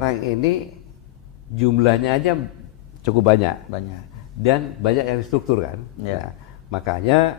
sekarang ini jumlahnya aja cukup banyak. Dan banyak yang struktur kan. Nah, makanya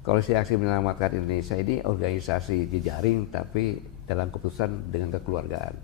Koalisi Aksi Menyelamatkan Indonesia ini organisasi jejaring tapi dalam keputusan dengan kekeluargaan.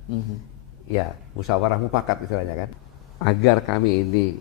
Ya, musyawarah mufakat istilahnya kan. Agar kami ini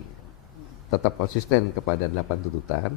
tetap konsisten kepada 8 tuntutan,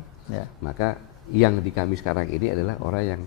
maka yang di kami sekarang ini adalah orang yang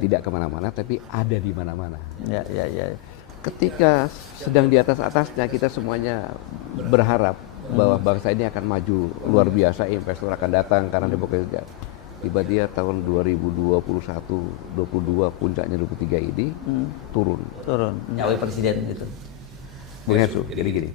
tidak kemana-mana tapi ada di mana-mana. Ketika sedang di atas-atasnya kita semuanya berharap bahwa bangsa ini akan maju luar biasa, investor akan datang karena demokrasi. Tiba-tiba tahun 2021, 22 puncaknya 23 ini turun. Nyawa presiden itu. Bung Hersu, jadi gini.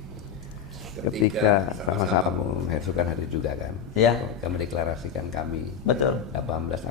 Ketika sama-sama Bung Hersu kan hadir juga kan, kami mendeklarasikan kami 18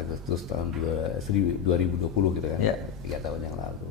Agustus tahun 2020 gitu kan, 3 tahun yang lalu.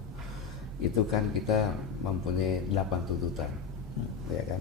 Itu kan kita mempunyai 8 tuntutan, ya kan.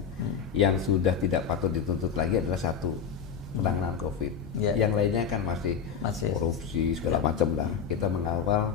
Yang sudah tidak patut dituntut lagi adalah 1, penanganan COVID. Yang lainnya kan masih korupsi segala macam lah. Kita mengawal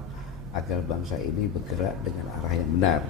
agar bangsa ini bergerak dengan arah yang benar.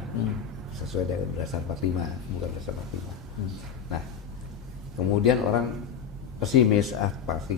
Sesuai dengan berdasar 45, bukan berdasar 45. Nah, kemudian orang pesimis, pasti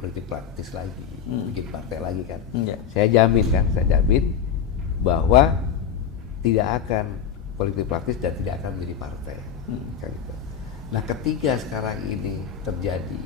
politik praktis lagi, bikin partai lagi kan. Saya jamin bahwa tidak akan politik praktis dan tidak akan menjadi partai. Kan gitu. Nah, ketika sekarang ini terjadi,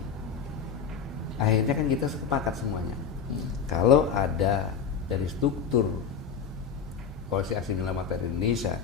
akhirnya kan kita sepakat semuanya. Kalau ada dari struktur Koalisi Aksi Menyelamatkan Indonesia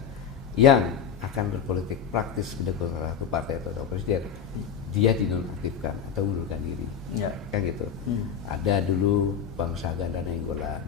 yang akan berpolitik praktis mendukung salah satu partai atau presiden, dia dinonaktifkan atau mundurkan diri, kan gitu. Ada dulu Bang Sagan dan Nainggolan,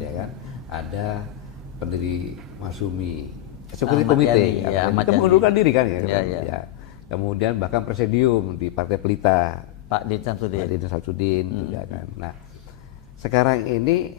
ya kan. Ada pendiri Masumi, seperti komite, itu mengundurkan diri kan ya. Kemudian bahkan presidium di Partai Pelita, Pak Didin Samsudin juga kan. Nah, sekarang ini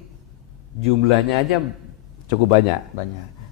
jumlahnya aja cukup banyak.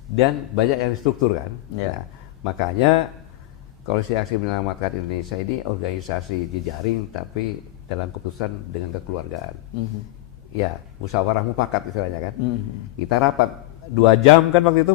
Dan banyak yang struktur kan. Nah, makanya Koalisi Aksi Menyelamatkan Indonesia ini organisasi jejaring tapi dalam keputusan dengan kekeluargaan. Ya, musyawarah mufakat istilahnya kan. Kita rapat 2 jam kan waktu itu,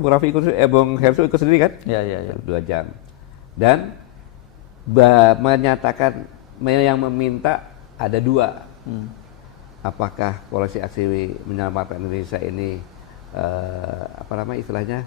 Bung Hersu ikut sendiri kan? 2 jam. Dan menyatakan yang meminta ada 2. Apakah Koalisi Aksi Menyelamatkan Indonesia ini istilahnya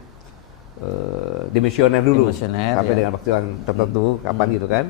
dimisioner dulu sampai dengan waktu yang tertentu kapan gitu kan.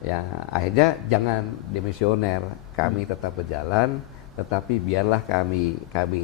Ya, akhirnya jangan dimisioner, kami tetap berjalan, tetapi biarlah kami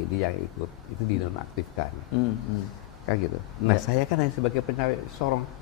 ini yang ikut itu dinonaktifkan. Kan gitu. Nah, saya kan hanya sebagai penyawet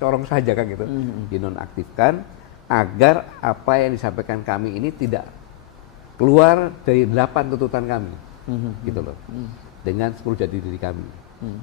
corong saja kan gitu. Dinonaktifkan agar apa yang disampaikan kami ini tidak keluar dari 8 tuntutan kami. Gitu loh. Dengan 10 jati diri kami,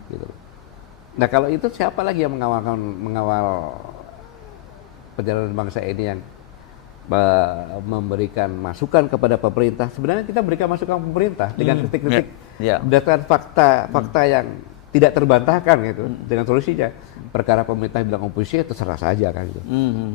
gitu. Nah, kalau itu siapa lagi yang mengawal perjalanan bangsa ini yang memberikan masukan kepada pemerintah? Sebenarnya kita berikan masukan pemerintah dengan kritik-kritik berdasarkan fakta yang tidak terbantahkan gitu, dengan solusinya. Perkara pemerintah bilang oposisi terserah saja kan gitu.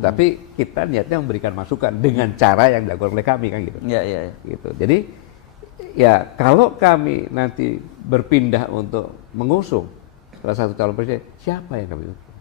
Tapi kita niatnya memberikan masukan dengan cara yang dilakukan oleh kami kan gitu. Gitu. Jadi ya, kalau kami nanti berpindah untuk mengusung salah satu calon presiden, siapa yang kami usung?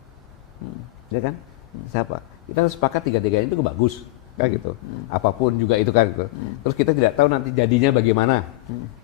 Ya kan? Siapa? Kita sepakat 3-3-nya itu bagus, kan gitu. Apapun juga itu kan gitu. Terus kita tidak tahu nanti jadinya bagaimana.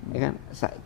Ya kan?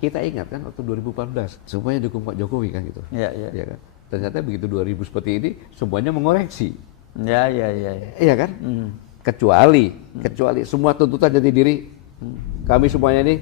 Kita ingat kan waktu 2014 semuanya dukung Pak Jokowi kan gitu. Ya kan? Ternyata begitu 2000 seperti ini semuanya mengoreksi. Iya kan? Kecuali semua tuntutan jati diri, kami semuanya ini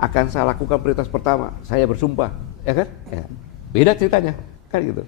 akan saya lakukan prioritas pertama, saya bersumpah, ya kan? Ya. Beda ceritanya, kan gitu.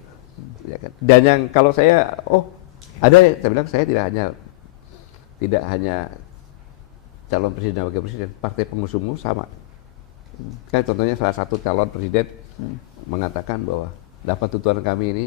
Ya kan? Dan yang kalau saya, saya bilang saya tidak hanya calon presiden dan wakil presiden, partai pengusungmu sama. Kan contohnya salah satu calon presiden mengatakan bahwa 8 tuntutan kami ini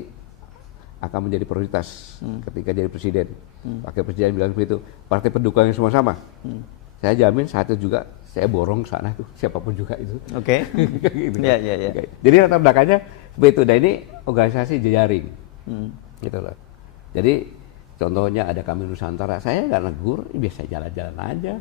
akan menjadi prioritas ketika jadi presiden. Wakil presiden bilang begitu, partai pendukungnya semua sama. Saya jamin saat itu juga saya borong ke sana tuh, siapapun juga itu. Gitu. Jadi latar belakangnya seperti itu. Dan ini organisasi jejaring. Gitu loh. Jadi contohnya ada kami Nusantara, saya nggak negur, biasa jalan-jalan aja.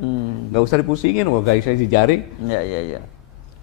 Nggak usah dipusingin organisasi jejaring.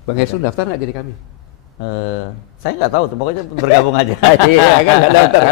Bang Hersu daftar nggak jadi kami? Saya nggak tahu tuh, pokoknya bergabung aja. Iya kan nggak daftar.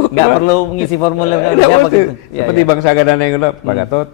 Nggak perlu mengisi formulir siapa gitu. Seperti Bang Sagana yang bilang, Pak Gatot,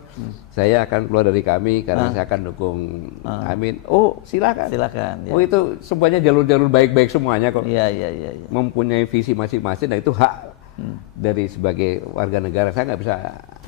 saya akan keluar dari kami karena saya akan dukung Amin. Oh silakan. Silakan. Oh itu semuanya jalur-jalur baik-baik semuanya kok. Iya. Mempunyai visi masing-masing, dan itu hak dari sebagai warga negara. Saya nggak bisa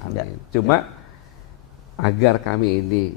amin. Cuma agar kami ini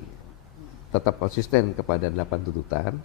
tetap konsisten kepada 8 tuntutan,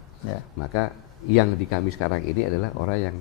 maka yang di kami sekarang ini adalah orang yang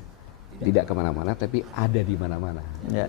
tidak kemana-mana tapi ada di mana-mana. Ya.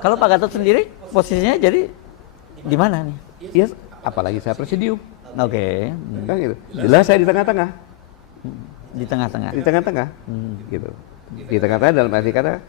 Kalau Pak Gatot sendiri posisinya jadi di mana nih? Ya, apalagi saya presidium. Oke. Kan gitu. Jelas saya di tengah-tengah. Di tengah-tengah. Di tengah-tengah. Gitu. Di tengah-tengah dalam arti kata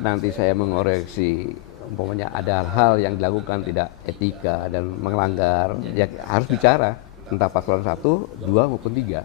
nanti saya mengoreksi umpamanya ada hal-hal yang dilakukan tidak etika dan melanggar, ya harus bicara entah paslon 1, 2 maupun 3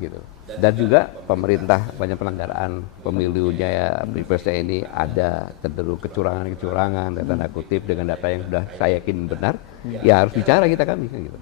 gitu. Dan juga pemerintah banyak pelanggaran pemilunya ya, pilpresnya ini ada cenderung kecurangan dan tanda kutip dengan data yang sudah saya yakin benar, ya harus bicara kami kan gitu.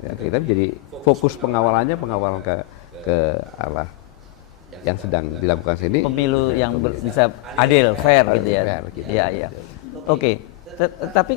Ya, kita jadi fokus pengawalannya pengawalan ke arah yang sedang dilakukan sini. Pemilu yang bisa adil, fair gitu ya. Fair, gitu. Iya. Oke. Tapi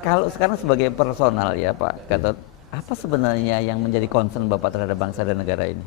kalau sekarang sebagai personal ya Pak Gatot, apa sebenarnya yang menjadi concern Bapak terhadap bangsa dan negara ini?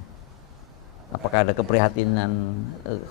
Apakah ada keprihatinan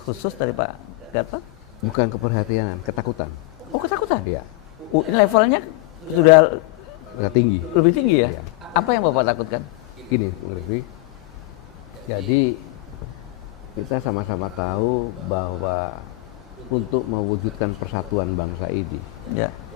khusus dari Pak Gatot? Bukan keprihatinan, ketakutan. Oh, ketakutan? Iya. Ini levelnya sudah tinggi. Lebih tinggi ya? Iya. Apa yang Bapak takutkan? Gini, Bung Rifki. Jadi kita sama-sama tahu bahwa untuk mewujudkan persatuan bangsa ini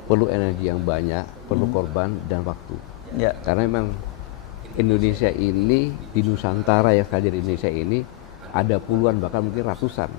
perlu energi yang banyak, perlu korban dan waktu. Karena memang Indonesia ini di Nusantara yang hadir di Indonesia ini ada puluhan bahkan mungkin ratusan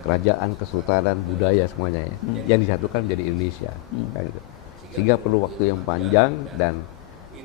kerajaan, kesultanan, budaya semuanya ya, yang disatukan menjadi Indonesia. Kan gitu. Sehingga perlu waktu yang panjang, dan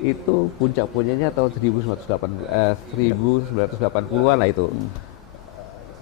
itu puncak-puncaknya tahun 1980-an lah itu.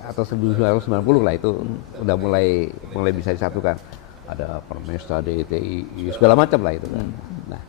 Atau 1990 lah itu udah mulai bisa disatukan. Ada Permesta, DTI, segala macam lah itu kan. Nah,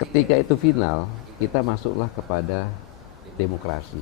ketika itu final, kita masuklah kepada demokrasi.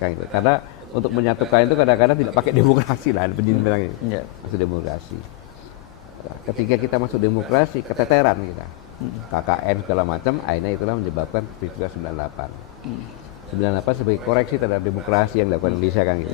Kan gitu. Karena untuk menyatukan itu kadang-kadang tidak pakai demokrasi lah, penjelasannya. Masuk demokrasi. Nah, ketika kita masuk demokrasi, keteteran kita. KKN segala macam, akhirnya itulah menyebabkan peristiwa 98. 98 sebagai koreksi terhadap demokrasi yang dilakukan Indonesia kan gitu.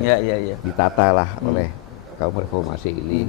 Ditata lah oleh kaum reformasi ini,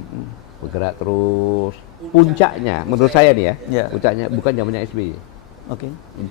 bergerak terus. Puncaknya, menurut saya nih ya, puncaknya bukan zamannya SBY.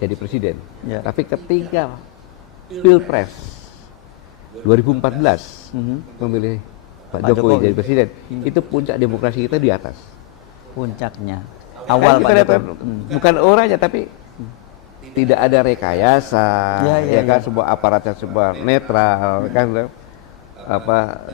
Jadi presiden. Tapi ketika Pilpres 2014 memilih Pak Jokowi jadi presiden, itu puncak demokrasi kita di atas. Puncaknya. Awal Pak Jokowi. Bukan orangnya tapi tidak ada rekayasa, kan sebuah aparatnya sebuah netral kan,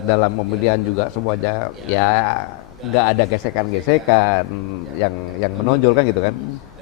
dalam pemilihan juga semuanya ya nggak ada gesekan-gesekan yang menonjol kan gitu kan.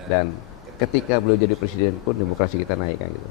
Dan ketika beliau jadi presiden pun demokrasi kita naik kan gitu.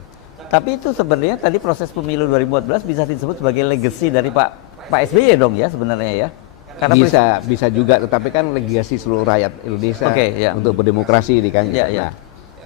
Tapi itu sebenarnya tadi proses pemilu 2014 bisa disebut sebagai legacy dari Pak SBY dong ya sebenarnya ya. Karena bisa juga, tetapi kan legasi seluruh rakyat Indonesia untuk berdemokrasi ini kan. Nah,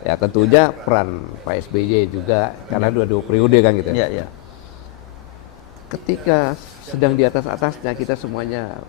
ya tentunya peran Pak SBY juga karena dua periode kan gitu. Ketika sedang di atasnya kita semuanya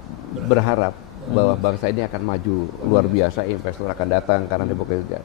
berharap bahwa bangsa ini akan maju luar biasa, investor akan datang karena demokrasi.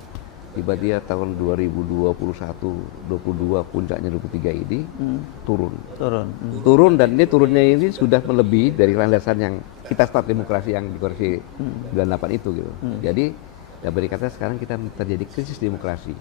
Tiba-tiba tahun 2021, 22 puncaknya 23 ini turun dan ini turunnya ini sudah melebihi dari landasan yang kita start demokrasi yang di Korupsi 98 itu gitu. Jadi dapat dikatakan sekarang kita terjadi krisis demokrasi,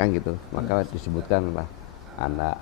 kan gitu. Maka disebutkan lah anak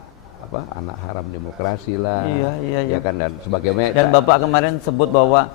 haram demokrasi lah, ya kan, dan sebagainya. Dan Bapak kemarin sebut bahwa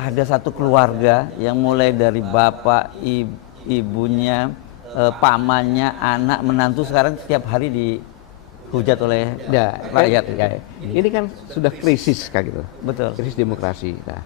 ada satu keluarga yang mulai dari bapak, ibunya, pamannya, anak, menantu sekarang setiap hari dihujat oleh rakyat. Ini kan sudah krisis kan gitu. Betul. Krisis demokrasi. Nah,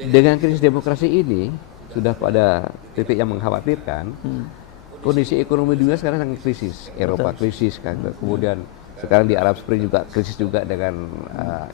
dengan krisis demokrasi ini sudah pada titik yang mengkhawatirkan. Kondisi ekonomi dunia sekarang sangat krisis. Eropa krisis kan. Kemudian sekarang di Arab Spring juga krisis juga dengan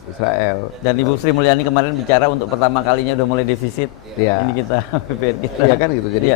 Israel. Dan Ibu Sri Mulyani kemarin bicara untuk pertama kalinya udah mulai defisit. Ini kita BPN kita. Iya kan gitu. Jadi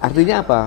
artinya apa?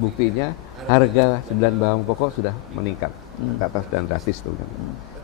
Buktinya harga 9 bahan pokok sudah meningkat ke atas dan drastis tuh.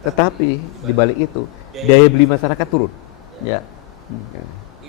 Tetapi di balik itu daya beli masyarakat turun. Ya.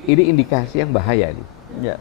Ini indikasi yang bahaya nih. Ya.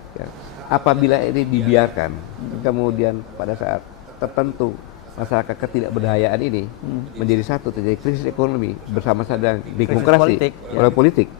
Apabila ini dibiarkan, kemudian pada saat tertentu masyarakat ketidakberdayaan ini menjadi satu, terjadi krisis ekonomi bersama-sama dengan demokrasi oleh politik.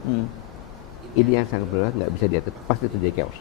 Ini yang sangat berat, nggak bisa diatur, pasti terjadi chaos.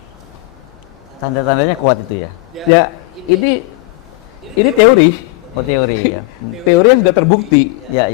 Tanda-tandanya kuat itu ya? Ya, ini teori. Oh, teori ya. Teori yang sudah terbukti. Ya.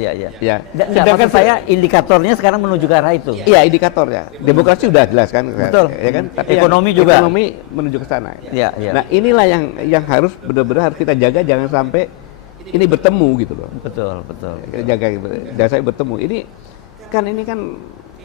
Sedangkan saya indikatornya sekarang menuju ke arah itu. Iya, indikatornya. Demokrasi sudah jelas kan? Betul. Ya kan? Tapi ekonomi juga. Ekonomi menuju ke sana. Ya. Nah, inilah yang harus benar-benar harus kita jaga, jangan sampai ini bertemu gitu loh. Betul. Jaga, jangan sampai bertemu. Ini kan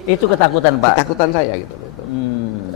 itu ketakutan, Pak. Ketakutan saya gitu.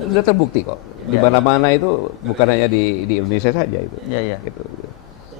Sudah terbukti kok. Di mana-mana itu bukan hanya di Indonesia saja itu. Iya. Gitu.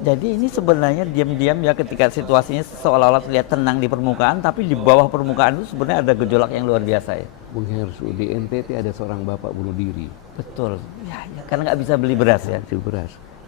Jadi ini sebenarnya diam-diam ya ketika situasinya seolah-olah terlihat tenang di permukaan, tapi di bawah permukaan itu sebenarnya ada gejolak yang luar biasa ya. Bung Hersu, di NTT ada seorang bapak bunuh diri. Betul. Ya, karena nggak bisa beli beras ya.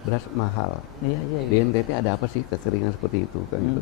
Beras mahal. Iya. Di NTT ada apa sih kekeringan seperti itu kan gitu.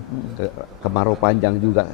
Kemarau panjang juga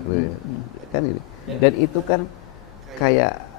kan ini. Dan itu kan kayak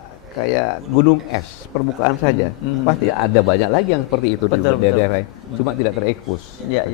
gunung es permukaan saja. Pasti ada banyak lagi yang seperti itu di daerah lain. Cuma tidak terekspos. Iya.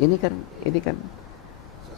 Ini kan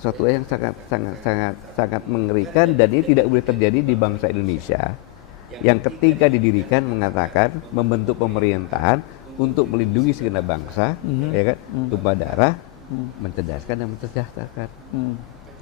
suatu yang sangat mengerikan, dan ini tidak boleh terjadi di bangsa Indonesia yang ketika didirikan mengatakan membentuk pemerintahan untuk melindungi segenap bangsa, ya kan, tumpah darah, mencerdaskan dan mensejahterakan,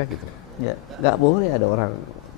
kan gitu. Ya. Nggak boleh ada orang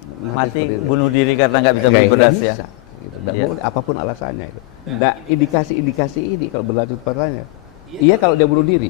mati bunuh diri karena nggak bisa beli beras ya. Gitu. Nggak boleh, apapun alasannya itu. Nah, indikasi-indikasi ini kalau berlanjut pertanyaan, iya kalau dia bunuh diri,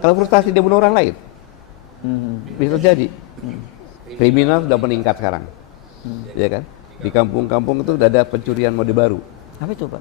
kalau frustasi dia bunuh orang lain, bisa terjadi. Kriminal sudah meningkat sekarang, ya kan? Di kampung-kampung itu sudah ada pencurian mode baru. Apa itu, Pak?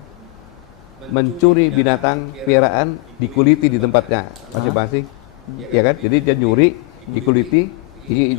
Mencuri binatang piaraan, dikuliti di tempatnya masing-masing, ya kan? Jadi dia nyuri, dikuliti,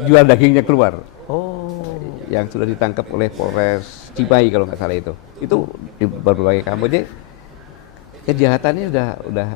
jual dagingnya keluar. Yang sudah ditangkap oleh Polres Cimahi kalau nggak salah itu di berbagai kampung. Jadi kejahatannya udah.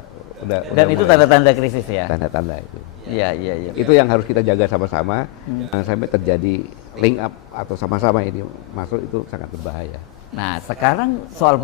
Dan itu tanda-tanda krisis ya. Tanda-tanda itu. Iya. Itu yang harus kita jaga sama-sama, jangan sampai terjadi link up atau sama-sama ini masuk, itu sangat berbahaya. Nah, sekarang soal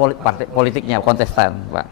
politiknya kontestan, Pak.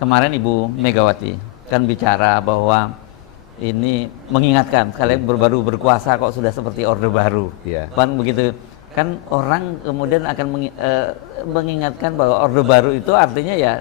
Kemarin Ibu Megawati kan bicara bahwa ini mengingatkan, kalian baru berkuasa kok sudah seperti Orde Baru. Kan begitu. Kan orang kemudian akan mengingatkan bahwa Orde Baru itu artinya ya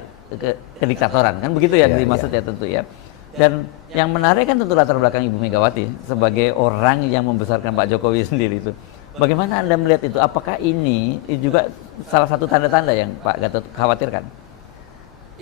kediktatoran, kan begitu ya dimaksudnya tentu ya. Dan yang menarik kan tentu latar belakang Ibu Megawati sebagai orang yang membesarkan Pak Jokowi sendiri itu. Bagaimana Anda melihat itu? Apakah ini juga salah satu tanda-tanda yang Pak Gatot khawatirkan?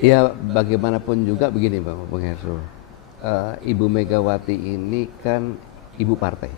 Ya, bagaimanapun juga begini Bang Hersu. Ibu Megawati ini kan ibu partai,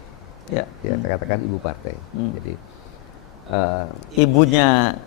ya kita katakan ibu partai. Jadi ibunya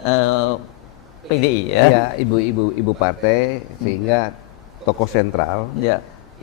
PDI ya. Ya, ibu partai, sehingga tokoh sentral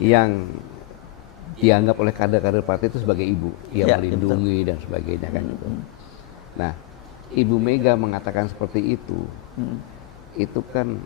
yang dianggap oleh kader-kader partai itu sebagai ibu, yang melindungi dan sebagainya kan itu. Nah, Ibu Mega mengatakan seperti itu kan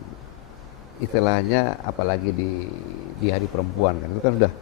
istilahnya, apalagi di Hari Perempuan kan, itu kan sudah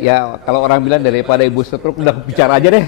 ya kalau orang bilang daripada ibu stroke udah bicara aja deh,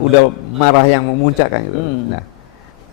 udah marah yang memuncak kan gitu. Nah,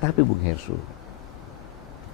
tapi Bung Hersu,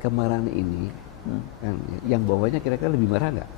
kemarahan ini kan yang bawahnya kira-kira lebih marah nggak?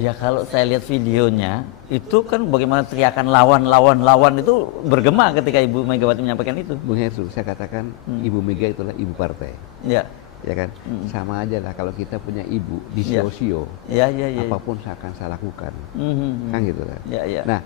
Ya kalau saya lihat videonya itu kan bagaimana teriakan lawan itu bergema ketika Ibu Megawati menyampaikan itu. Bung Hersu, saya katakan Ibu Mega itulah ibu partai. Ya kan? Sama aja lah kalau kita punya ibu di sio-sio, apapun akan saya lakukan. Kan gitu kan. Nah,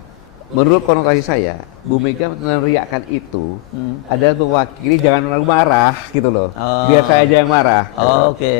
menurut konotasi saya, Bu Mega meneriakkan itu adalah mewakili jangan terlalu marah gitu loh. Biar saya aja yang marah. Oke.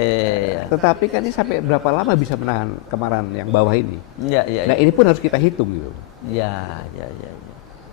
Tetapi kan ini sampai berapa lama bisa menahan kemarahan yang bawah ini? Nah, ini pun harus kita hitung gitu.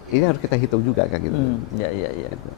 Ini harus kita hitung juga kan gitu. Gitu.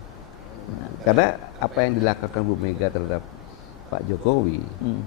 Karena apa yang dilakukan Bu Mega terhadap Pak Jokowi,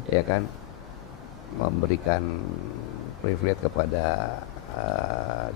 ya kan, memberikan privilege kepada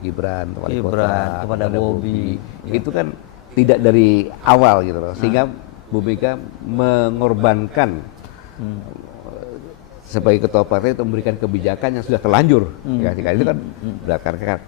Gibran, wali kota, kepada Bobi, itu kan tidak dari awal gitu loh, sehingga Bu Mega mengorbankan sebagai ketua partai untuk memberikan kebijakan yang sudah terlanjur. Ya, itu kan berdasarkan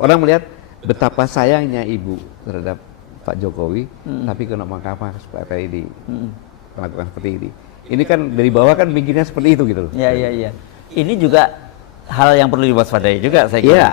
orang melihat betapa sayangnya ibu terhadap Pak Jokowi, tapi kena mahkamah partai ini melakukan seperti ini. Ini kan dari bawah kan mikirnya seperti itu gitu loh. Iya. Ini juga hal yang perlu diwaspadai juga saya kira. Iya.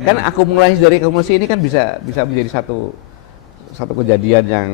Kan akumulasi ini kan bisa menjadi satu kejadian yang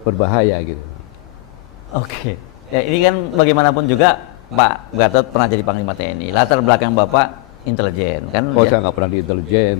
berbahaya gitu. Oke. Ya ini kan bagaimanapun juga Pak Gatot pernah jadi Panglima TNI. Latar belakang Bapak intelijen kan. Oh, saya nggak pernah di intelijen.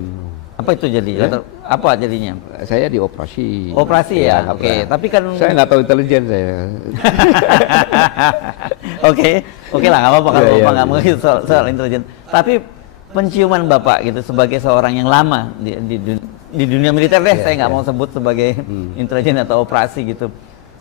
Apa itu jadi? Ya? Apa jadinya? Saya di operasi. Operasi ya. Oke. Tapi kan saya nggak tahu intelijen saya. Oke lah, nggak apa-apa kalau Bapak nggak mengerti soal intelijen. Tapi penciuman Bapak gitu sebagai seorang yang lama di dunia militer deh, saya nggak mau sebut sebagai intelijen atau operasi gitu.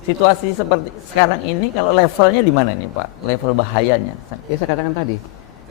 Situasi seperti sekarang ini kalau levelnya di mana nih Pak? Level bahayanya? Ya saya katakan tadi,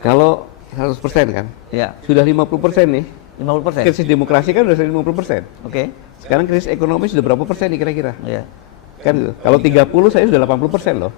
kalau 100% kan, ya. Sudah 50% nih. 50%? Krisis demokrasi kan sudah 50%. Oke. Sekarang krisis ekonomi sudah berapa persen nih kira-kira? Ya. Kan kalau 30 saya sudah 80% loh.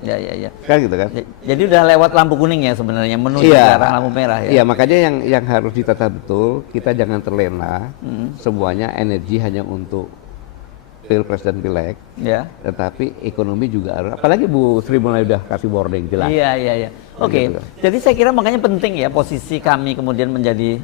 Ya. Kan gitu kan? Jadi udah lewat lampu kuning ya sebenarnya menuju ke arah lampu merah ya. Iya, makanya yang harus ditata betul, kita jangan terlena semuanya energi hanya untuk Pilpres dan Pileg. Ya. Tetapi ekonomi juga harus, apalagi Bu Sri Mulyani udah kasih warning jelas. Iya. Oke. Gitu. Jadi saya kira makanya penting ya posisi kami kemudian menjadi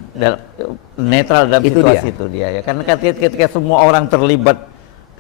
netral dalam situasi itu dia ya. Karena ketika semua orang terlibat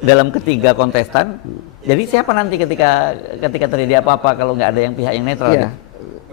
dalam ketiga kontestan, jadi siapa nanti ketika terjadi apa-apa kalau nggak ada yang pihak yang netral? Iya.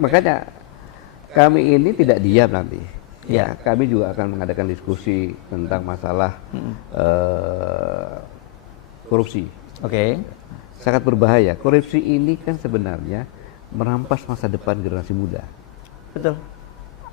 Makanya kami ini tidak diam nanti. Ya, kami juga akan mengadakan diskusi tentang masalah korupsi. Oke. Sangat berbahaya. Korupsi ini kan sebenarnya merampas masa depan generasi muda. Betul.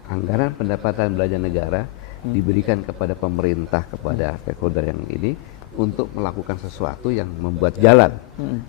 Anggaran pendapatan belanja negara diberikan kepada pemerintah, kepada stakeholder yang ini untuk melakukan sesuatu yang membuat jalan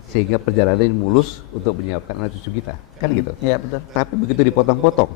sehingga perjalanan ini mulus untuk menyiapkan anak cucu kita. Kan gitu. Iya, betul. Tapi begitu dipotong-potong,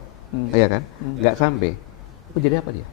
ya kan? Nggak sampai. Itu jadi apa dia?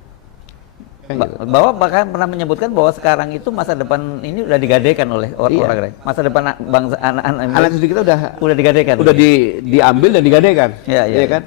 Kan gitu. Bahwa bahkan pernah menyebutkan bahwa sekarang itu masa depan ini udah digadaikan oleh orang lain. Masa depan bangsa anak cucu kita udah digadaikan. Udah diambil dan digadaikan. Iya kan?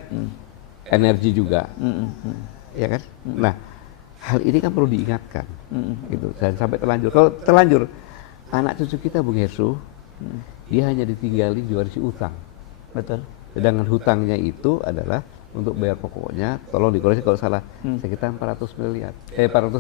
Energi juga. Ya kan? Nah, hal ini kan perlu diingatkan. Gitu. Dan sampai terlanjur. Kalau terlanjur anak cucu kita Bung Hershu, dia hanya ditinggali jual si utang. Betul. Sedangkan hutangnya itu adalah untuk bayar pokoknya, tolong dikoreksi kalau salah, sekitar 400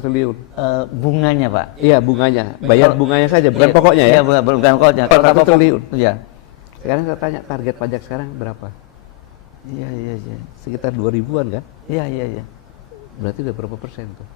triliun. Bunganya Pak? Iya, bunganya. Bayar bunganya saja, bukan pokoknya ya? Iya, bukan pokoknya. 400 triliun. Iya. Sekarang saya tanya, target pajak sekarang berapa? Iya. Sekitar 2000-an kan? Iya. Berarti udah berapa persen tuh?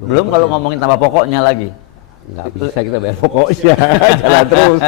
Belum kalau ngomongin tambah pokoknya lagi. Nggak bisa kita bayar pokoknya, jalan terus.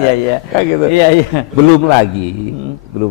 Iya. Kan gitu. Iya. Belum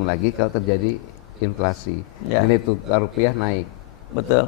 lagi kalau terjadi inflasi, nilai tukar rupiah naik. Betul.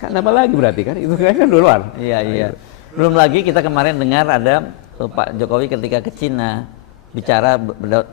Kan nambah lagi berarti kan? Itu kan duluan. Iya. Belum lagi kita kemarin dengar ada Pak Jokowi ketika ke Cina bicara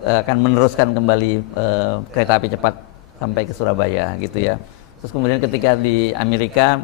akan meneruskan kembali kereta api cepat sampai ke Surabaya gitu ya. Terus kemudian ketika di Amerika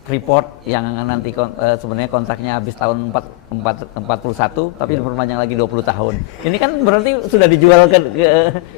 Freeport yang nanti sebenarnya kontraknya habis tahun 41 tapi diperpanjang lagi 20 tahun. Ini kan berarti sudah dijual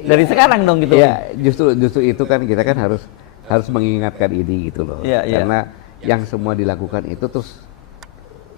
dari sekarang dong gitu. Iya, justru itu kan kita kan harus mengingatkan ini gitu loh. Karena yang semua dilakukan itu terus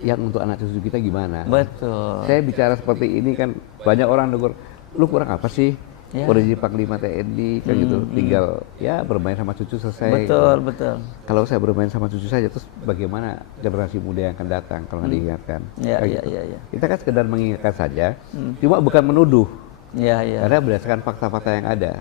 yang untuk anak cucu kita gimana? Betul. Saya bicara seperti ini kan banyak orang negur, lu kurang apa sih? Udah jadi Panglima TNI kan gitu, tinggal ya bermain sama cucu selesai. Betul. Kalau saya bermain sama cucu saja, terus bagaimana generasi muda yang akan datang kalau nggak diingatkan? Iya. Kita kan sekedar mengingatkan saja, cuma bukan menuduh. Iya. Karena berdasarkan fakta-fakta yang ada.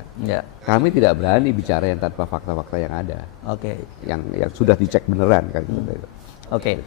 Kami tidak berani bicara yang tanpa fakta-fakta yang ada. Oke. Yang sudah dicek beneran kan gitu. Oke.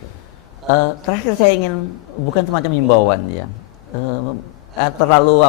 Terakhir saya ingin bukan semacam himbauan ya. Terlalu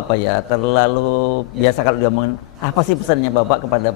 biasa kalau dia ngomongin apa sih pesannya Bapak kepada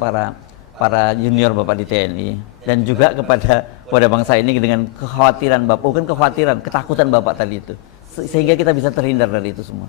para junior Bapak di TNI dan juga kepada bangsa ini dengan kekhawatiran Bapak, bukan kekhawatiran, ketakutan Bapak tadi itu, sehingga kita bisa terhindar dari itu semua.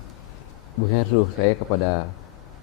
Bu Hershu, saya kepada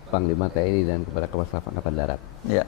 Panglima TNI dan kepada Kepala Staf Angkatan Darat, ya,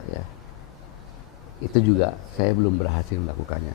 itu juga saya belum berhasil melakukannya.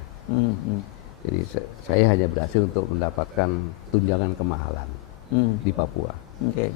Jadi saya hanya berhasil untuk mendapatkan tunjangan kemahalan di Papua. Okay.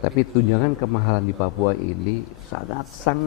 Tapi tunjangan kemahalan di Papua ini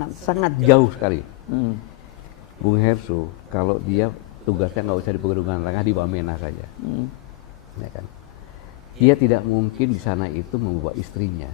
sangat jauh sekali. Bung Hersu, kalau dia tugasnya nggak usah di Pegunungan Tengah, di Wamena saja, ya kan? Dia tidak mungkin di sana itu membawa istrinya,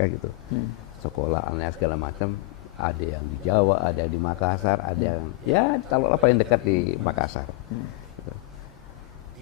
kayak gitu. Sekolahannya segala macam, ada yang di Jawa, ada yang di Makassar, ada yang ya kalau paling dekat di Makassar. Gitu.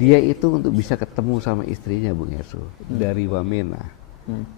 Dia itu untuk bisa ketemu sama istrinya, Bung Hersu, dari Wamena.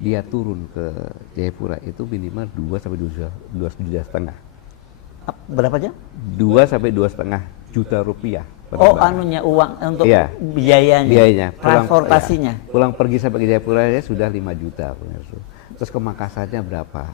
Dia turun ke Jayapura itu minimal 2 sampai 2,5 juta. Berapa aja? 2 sampai 2,5 juta rupiah. Oh, anunya uang untuk biayanya, transportasinya. Pulang pergi sampai ke Jayapura ya sudah 5 juta. Terus ke Makassarnya berapa?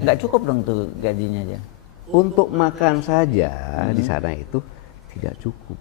Nggak cukup dong tuh gajinya aja. Untuk makan saja di sana itu tidak cukup.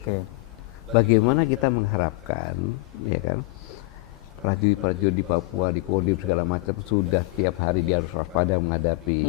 Okay. Bagaimana kita mengharapkan, ya kan? Prajurit-prajurit di Papua, di Kodim segala macam sudah tiap hari dia harus waspada menghadapi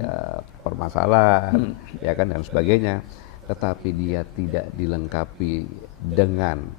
ya, permasalahan, ya kan dan sebagainya. Tetapi dia tidak dilengkapi dengan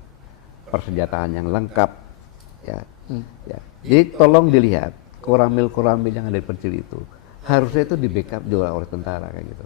persenjataan yang lengkap, ya. Ya. Jadi tolong dilihat koramil-koramil yang ada di Percil itu harusnya itu di backup juga oleh tentara kayak gitu.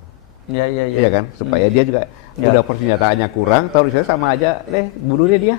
Iya kan, supaya dia juga udah persenjataannya kurang, tahu saya sama aja, bunuhnya dia,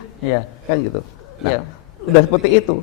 kan gitu. Nah, udah seperti itu,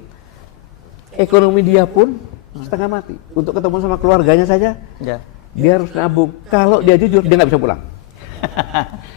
ekonomi dia pun setengah mati. Untuk ketemu sama keluarganya saja, dia harus nabung. Kalau dia jujur, dia nggak bisa pulang.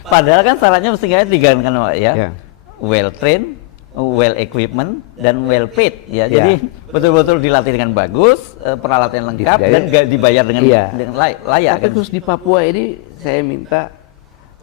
Padahal kan syaratnya mestinya 3 kan, Pak, ya. Well trained, well equipment, dan well paid. Ya, jadi betul-betul dilatih dengan bagus, peralatan lengkap, dan dibayar dengan layak. Tapi khusus di Papua ini, saya minta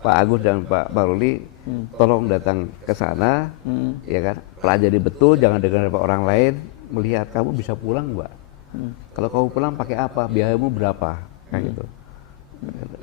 Pak Agus dan Pak Baruli tolong datang ke sana, ya kan, pelajari betul, jangan dengar dari orang lain, melihat kamu bisa pulang Mbak. Kalau kamu pulang pakai apa, biayamu berapa, kayak gitu.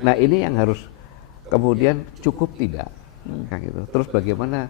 Nah ini yang harus kemudian cukup tidak, kayak gitu. Terus bagaimana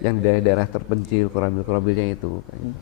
yang daerah-daerah terpencil, koramil-koramilnya itu, kayak gitu.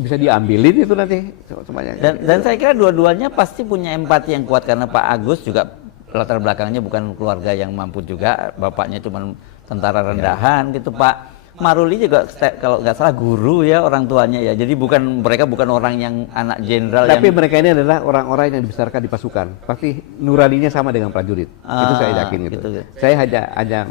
Bisa diambilin itu nanti semuanya. Dan saya kira dua-duanya pasti punya empati yang kuat karena Pak Agus juga latar belakangnya bukan keluarga yang mampu juga, bapaknya cuma tentara rendahan gitu. Pak Maruli juga kalau nggak salah guru ya orang tuanya ya, jadi mereka bukan orang yang anak jenderal. Tapi mereka ini adalah orang-orang yang dibesarkan di pasukan, pasti nuraninya sama dengan prajurit. Itu saya yakin gitu. Saya hanya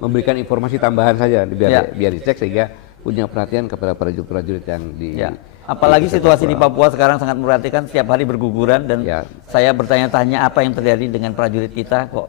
memberikan informasi tambahan saja biar dicek sehingga punya perhatian kepada prajurit-prajurit yang di. Apalagi situasi di Papua sekarang sangat memperhatikan, setiap hari berguguran dan saya bertanya-tanya apa yang terjadi dengan prajurit kita kok.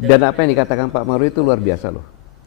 Dan apa yang dikatakan Pak Maruli itu luar biasa loh.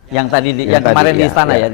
Yang tadi yang kemarin di istana ya,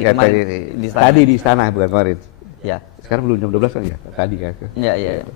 tadi di istana bukan kemarin. Ya. Sekarang belum jam 12 kan ya? Tadi kan. Iya.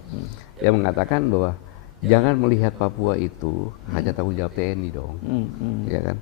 Dia mengatakan bahwa jangan melihat Papua itu hanya tanggung jawab TNI dong. Ya kan?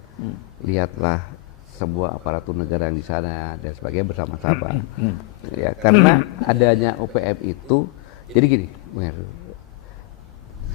Lihatlah sebuah aparatur negara yang di sana dan sebagainya bersama-sama. Ya, karena adanya OPM itu, jadi gini,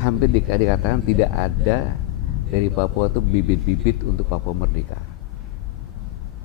hampir dikatakan tidak ada dari Papua itu bibit-bibit untuk Papua merdeka.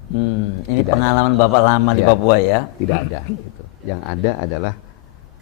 Ini tidak pengalaman ada. Bapak lama di Papua ya? Tidak ada. Gitu. Yang ada adalah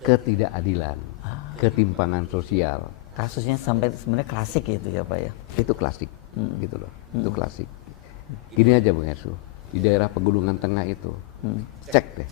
ketidakadilan, ketimpangan sosial. Kasusnya sampai sebenarnya klasik itu ya Pak ya? Itu klasik, gitu loh. Itu klasik. Gini aja Bung Hersu, di daerah Pegunungan Tengah itu, cek deh,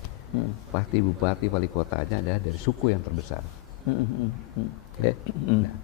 pasti bupati wali kotanya adalah dari suku yang terbesar. Nah,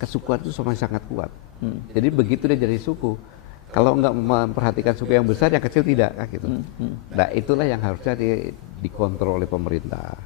kesukuan itu sangat kuat. Jadi begitu dia jadi suku, kalau nggak memperhatikan suku yang besar, yang kecil tidak, gitu. Nah itulah yang harusnya dikontrol oleh pemerintah.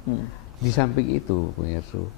Di samping itu, Bung Hersu,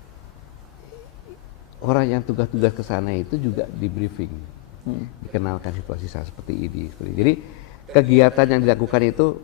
orang yang tugas-tugas ke sana itu juga di briefing. Dikenalkan situasi seperti ini. Jadi kegiatan yang dilakukan itu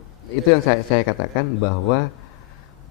yang saya katakan bahwa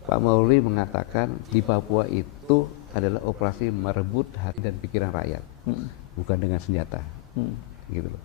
Pak Maruli mengatakan di Papua itu adalah operasi merebut hati dan pikiran rakyat, bukan dengan senjata, gitu loh.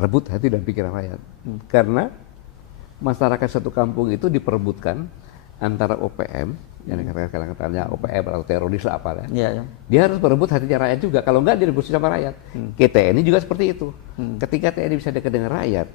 Rebut hati dan pikiran rakyat, karena masyarakat satu kampung itu diperebutkan antara OPM, yang katanya OPM atau teroris apa ya. Dia harus berebut hatinya rakyat juga. Kalau enggak direbut sama rakyat. TNI juga seperti itu. Ketika TNI bisa dekat dengan rakyat,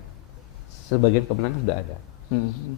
sebagian kemenangan sudah ada.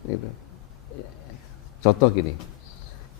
Gitu. Contoh gini,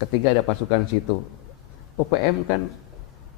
ketika ada pasukan situ, OPM kan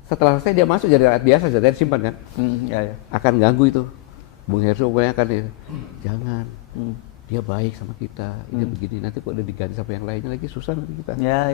setelah selesai dia masuk jadi rakyat biasa, jadi simpan kan, akan ganggu itu. Bung Hersu pokoknya akan jangan, dia baik sama kita, ini begini, nanti kok udah diganti sama yang lainnya lagi susah nanti kita. Ya.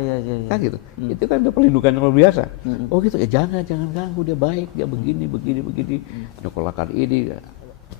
Kan gitu. Itu kan udah perlindungan yang luar biasa. Oh gitu, ya jangan ganggu, dia baik, dia begini. Nyokolakan ini.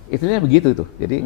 Itunya begitu tuh. Jadi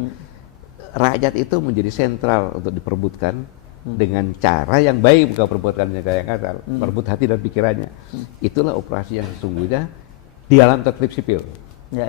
rakyat itu menjadi sentral untuk diperebutkan dengan cara yang baik, bukan perbuatannya kayak kasar, merebut hati dan pikirannya. Itulah operasi yang sesungguhnya di alam tertib sipil. Ya.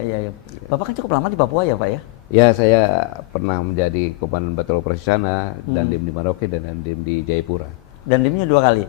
Bapak kan cukup lama di Papua ya Pak ya? Ya, saya pernah menjadi komandan batalion operasi sana, dan Dandim di Merauke dan Dandim di Jayapura. Dandimnya 2 kali?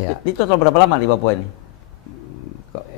Ya. Di total berapa lama di Papua ini?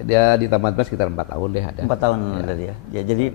Dia di Taman Mas sekitar 4 tahun deh ada. 4 tahun tadi ya. Ya jadi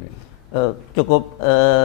cukup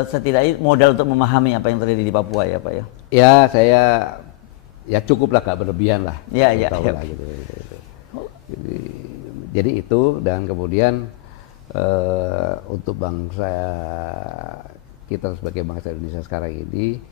setidaknya modal untuk memahami apa yang terjadi di Papua ya Pak ya? Ya, saya ya cukup lah, gak berlebihan lah. Ya. Lah, gitu. Jadi itu, dan kemudian untuk bangsa kita sebagai bangsa Indonesia sekarang ini,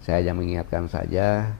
saya hanya mengingatkan saja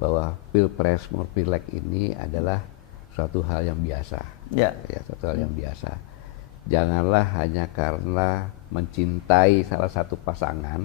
bahwa Pilpres maupun Pileg ini adalah suatu hal yang biasa. Ya, suatu hal yang biasa. Janganlah hanya karena mencintai salah satu pasangan,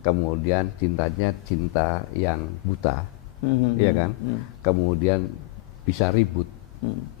kemudian cintanya cinta yang buta, ya kan? Kemudian bisa ribut,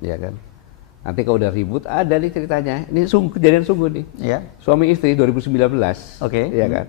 ya kan? Nanti kalau udah ribut, ada nih ceritanya. Ini kejadian sungguh nih. Ya. Suami istri 2019, ya kan?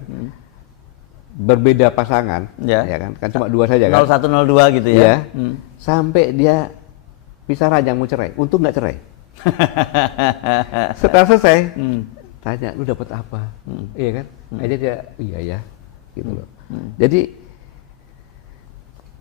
Berbeda pasangan, ya kan? Kan cuma 2 saja kan? 0102 gitu ya? Sampai dia pisah ranjang mau cerai. Untung nggak cerai. Setelah selesai, tanya, lu dapat apa? Iya kan? Aja dia, iya ya, gitu loh. Jadi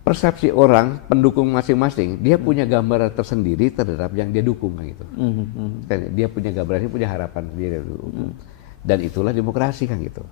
persepsi orang, pendukung masing-masing, dia punya gambaran tersendiri terhadap yang dia dukung gitu. Dia punya gambaran, dia punya harapan sendiri. Dan itulah demokrasi kan gitu.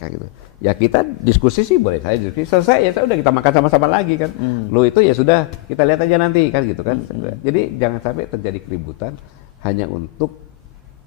Kan gitu. Ya kita diskusi sih boleh saya diskusi, selesai ya udah kita makan sama-sama lagi kan. Lo itu ya sudah, kita lihat aja nanti kan gitu kan. Jadi jangan sampai terjadi keributan hanya untuk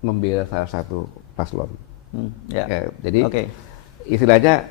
membela salah satu paslon. Jadi istilahnya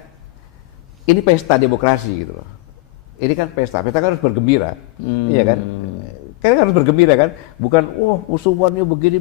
ini pesta demokrasi gitu loh. Ini kan pesta kan harus bergembira, iya kan? Kan harus bergembira kan, bukan musuhannya begini.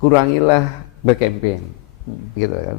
Kurangilah berkampanye, gitu kan?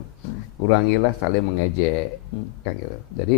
Kurangilah saling mengejek, kan gitu. Jadi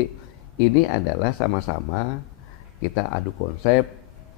ini adalah sama-sama kita adu konsep,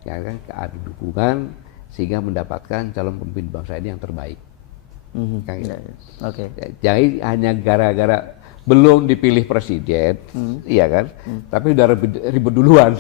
ya kan? Adu dukungan sehingga mendapatkan calon pemimpin bangsa ini yang terbaik, kan gitu. Jadi hanya gara-gara belum dipilih presiden, iya kan? Tapi udah ribut duluan.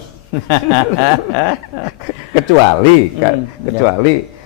kecuali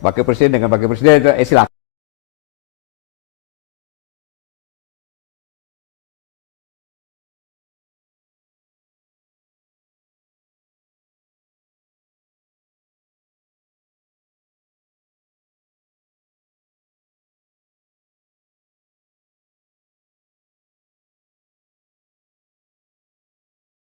wakil presiden dengan wakil presiden itu silakan.